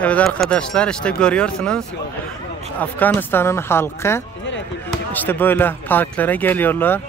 Evet arkadaşlar, işte görüyorsunuz Afganistan'ın halkı işte böyle parklara geliyorlar.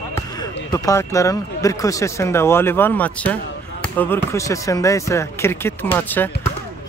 Bu parkların bir köşesinde voleybol maçı, öbür köşesinde ise kriket maçı,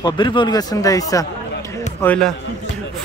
o bir bölgesinde ise öyle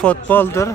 futboldur,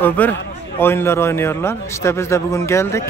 öbür oyunlar oynuyorlar. İşte biz de bugün geldik.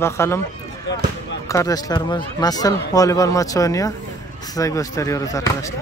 Bakalım kardeşlerimiz nasıl voleybol maçı oynuyor, size gösteriyoruz arkadaşlar.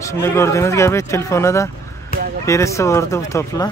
Şimdi gördüğünüz gibi telefona da birisi vurdu bu topla.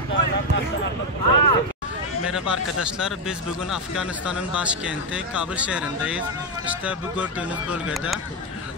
Merhaba arkadaşlar, biz bugün Afganistan'ın başkenti Kabul şehrindeyiz. İşte bu gördüğünüz bölgede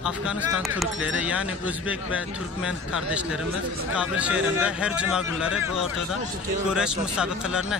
Afganistan Türkleri, yani Özbek ve Türkmen kardeşlerimiz Kabul şehrinde her cuma günleri bu ortada güreş müsabakalarını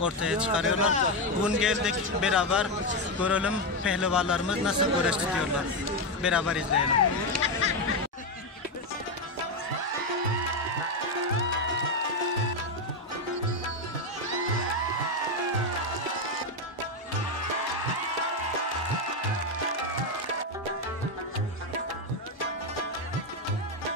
ortaya çıkarıyorlar. Bugün geldik, beraber görelim pehlivanlarımız nasıl güreş tutuyorlar. Beraber izleyelim.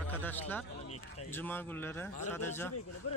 Arkadaşlar, cuma günleri sadece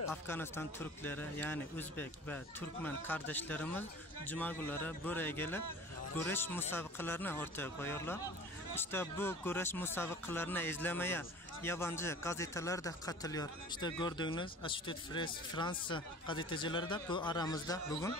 Afganistan Türkleri, yani Özbek ve Türkmen kardeşlerimiz cuma günleri buraya gelip güreş müsabakalarını ortaya koyuyorlar. İşte bu güreş müsabakalarını izlemeye yabancı gazeteler de katılıyor. İşte gördüğünüz Associated Press Fransa gazetecileri de bu aramızda bugün.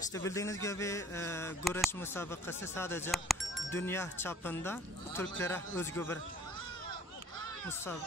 İşte bildiğiniz gibi güreş müsabakası sadece dünya çapında Türklere özgü bir müsabaka.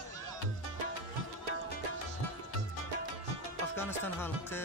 Afganistan halkı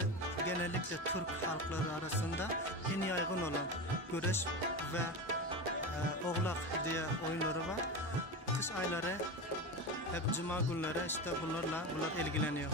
genellikle Türk halkları arasında en yaygın olan güreş ve oğlak diye oyunları var. Kış ayları hep cuma günleri işte bunlar ilgileniyor.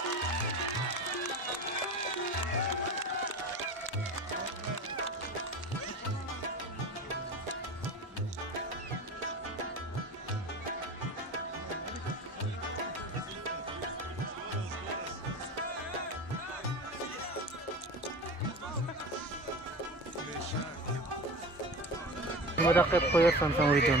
20 dakika hep koyarsan sen videonu.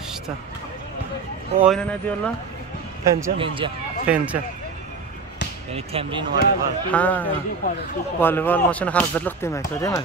İşte. O oyuna ne diyorlar? Pence mi? Pence. Yani temrin voleybol. Ha. Voleybol maçına hazırlık demek o değil mi?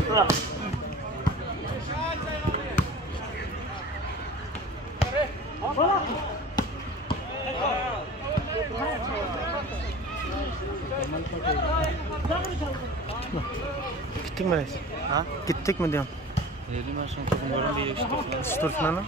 Evet. Gittik mi reis? Ha? Gittik mi diyorum? Dedim ben sana takımlarım bir işte. Sturfman'ı.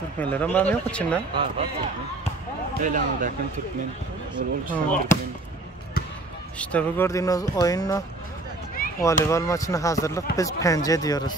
Türkmenlerin var mı yok içinde? Var Türkmen. Elan'daki Türkmen. Oluşan Türkmen. İşte bu gördüğünüz oyunla voleybol maçına hazırlık biz pence diyoruz.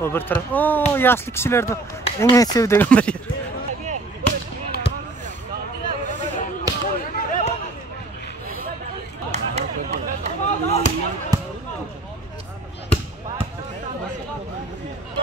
O bir taraf. Oo yaşlı kişiler de en sevdiğim bir yer.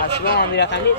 Aslında bir rakam değil.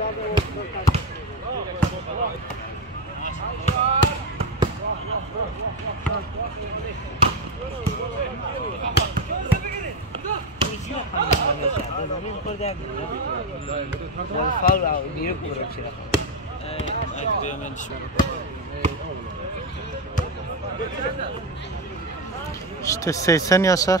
İşte 80 yaşar.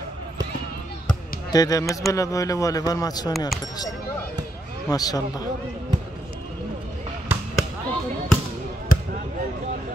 Dedemiz böyle voleybol maçı oynuyor arkadaşlar. Maşallah.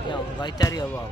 Ya baytar ya baba.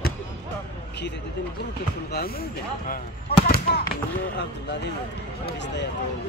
Kire dedim bunu tutun kalmadı. Ha. Bunu Abdullah değil mi? Biz de yapalım.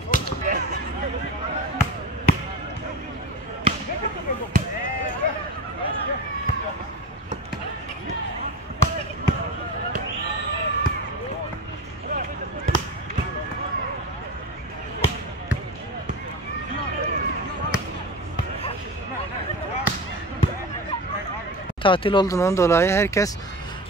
Tatil olduğundan dolayı herkes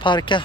parka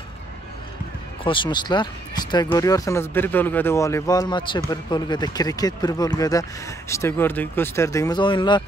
koşmuşlar. İşte görüyorsunuz bir bölgede voleybol maçı, bir bölgede kriket, bir bölgede işte gösterdiğimiz oyunlar.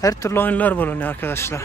Her türlü oyunlar bulunuyor arkadaşlar.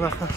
Bakın.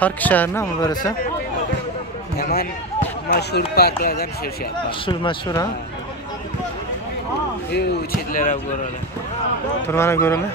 Park şehrine mi burası? Hemen meşhur parklardan şey yapar. Şu meşhur ha? Bu çetlere göre. Dur bana göre mi?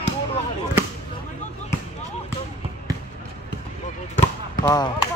Wow.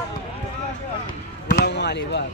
Ulan voleybol.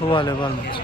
Bu voleybol maçı.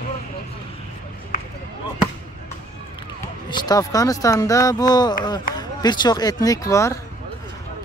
İşte Afganistan'da bu birçok etnik var.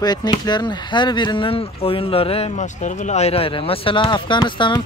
Bu etniklerin her birinin oyunları, maçları böyle ayrı ayrı. Mesela Afganistan'ın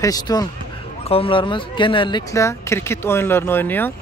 Peştun kavimlerimiz genellikle kriket oyunlarını oynuyor.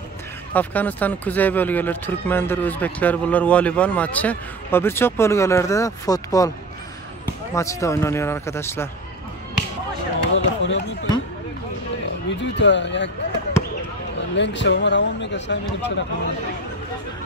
Afganistan'ın kuzey bölgeleri Türkmendir, Özbekler bunlar voleybol maçı ve birçok bölgelerde futbol maçı da oynanıyor arkadaşlar.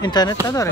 İnternet kadar.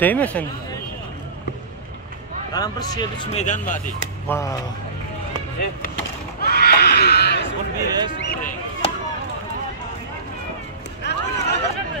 Değil mi sen? Karan bir şey biç meydan vardı. Wow.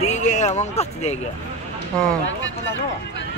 Diye aman kat diye. Ha.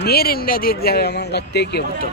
Nerinde diye aman kat diye buton.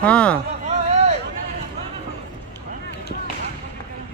Ha.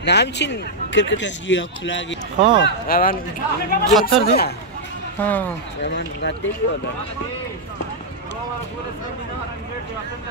Ne için kırkız giyiyor kulağı? Ha. Aman Hatır değil. Ha. Aman kat diye orada.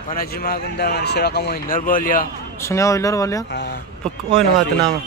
Bana cuma günde şu rakam oyunlar boluyor. Şu ne oyunlar var ya? Bu oyunun adı ne?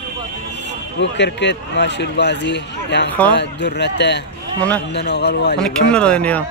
Bu kriket meşhur bazı. Yani durrate. Bundan oğul var. Bunu kimler oynuyor?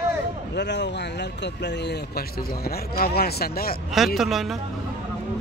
Bunlar Afganlar köpler başta zamanlar. Afganistan'da her türlü oyunlar.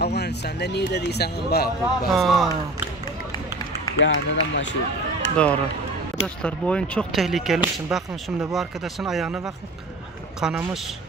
Afganistan'da nerede deysen var. Ha, Yani da maşhur. doğru. Arkadaşlar bu oyun çok tehlikeli için. Bakın şimdi bu arkadaşın ayağına bakın. Kanamış.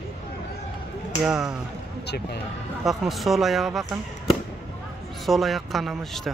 Ya. Çep ayağı. Bakın sol ayağa bakın. Sol ayak kanamış işte.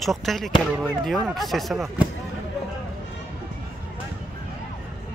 Çok tehlikeli oyun diyorum ki sese bak.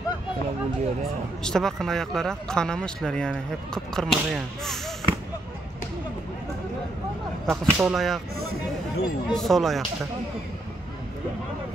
Bana buluyor ya. İşte bakın ayaklara kanamışlar yani. Hep kıpkırmızı yani. Bakın sol ayak. Sol ayakta.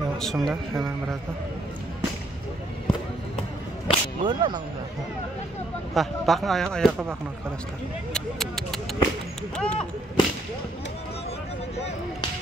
Yok şimdi hemen birazdan. Görmedin mi? Bakın ayağa bakın arkadaşlar.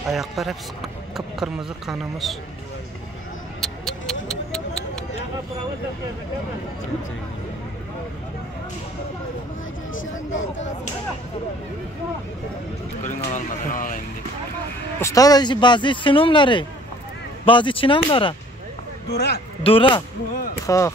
Ayaklar hepsi kıpkırmızı kanamış. Usta bazı sinumları. Bazı çinamlara. Dura. Ha.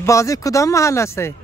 Bazı Kudan mahallesi.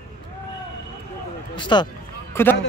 Usta. Kudan.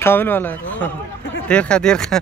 Kabil vilayeti. Derha.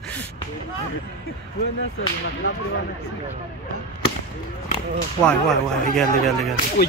Vay geldi. Uy.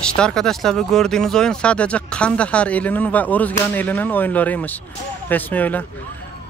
İşte arkadaşlar bu gördüğünüz oyun sadece Kandahar elinin ve Uruzgan elinin oyunlarıymış. Resmi öyle.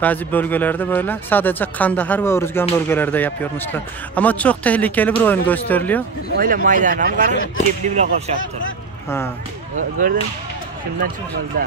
Bazı bölgelerde böyle sadece Kandahar ve Uruzgan bölgelerde yapıyormuşlar. Ama çok tehlikeli bir oyun gösteriliyor. Öyle maydana mı karın? Kepli bile koşattır. Ha. Gördün? Şundan çıkmaz da.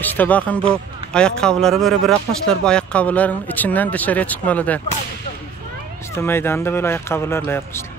İşte bakın bu ayakkabıları böyle bırakmışlar. Bu ayakkabıların içinden dışarıya çıkmalı da. İşte meydanda böyle ayakkabılarla yapmışlar.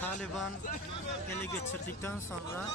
Taliban ele geçirdikten sonra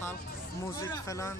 halk müzik falan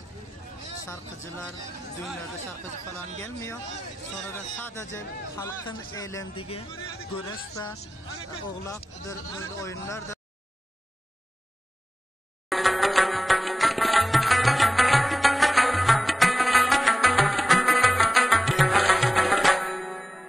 şarkıcılar, düğünlerde şarkıcı falan gelmiyor. Sonra da sadece halkın eğlendiği güreş ve oğlak böyle oyunlar da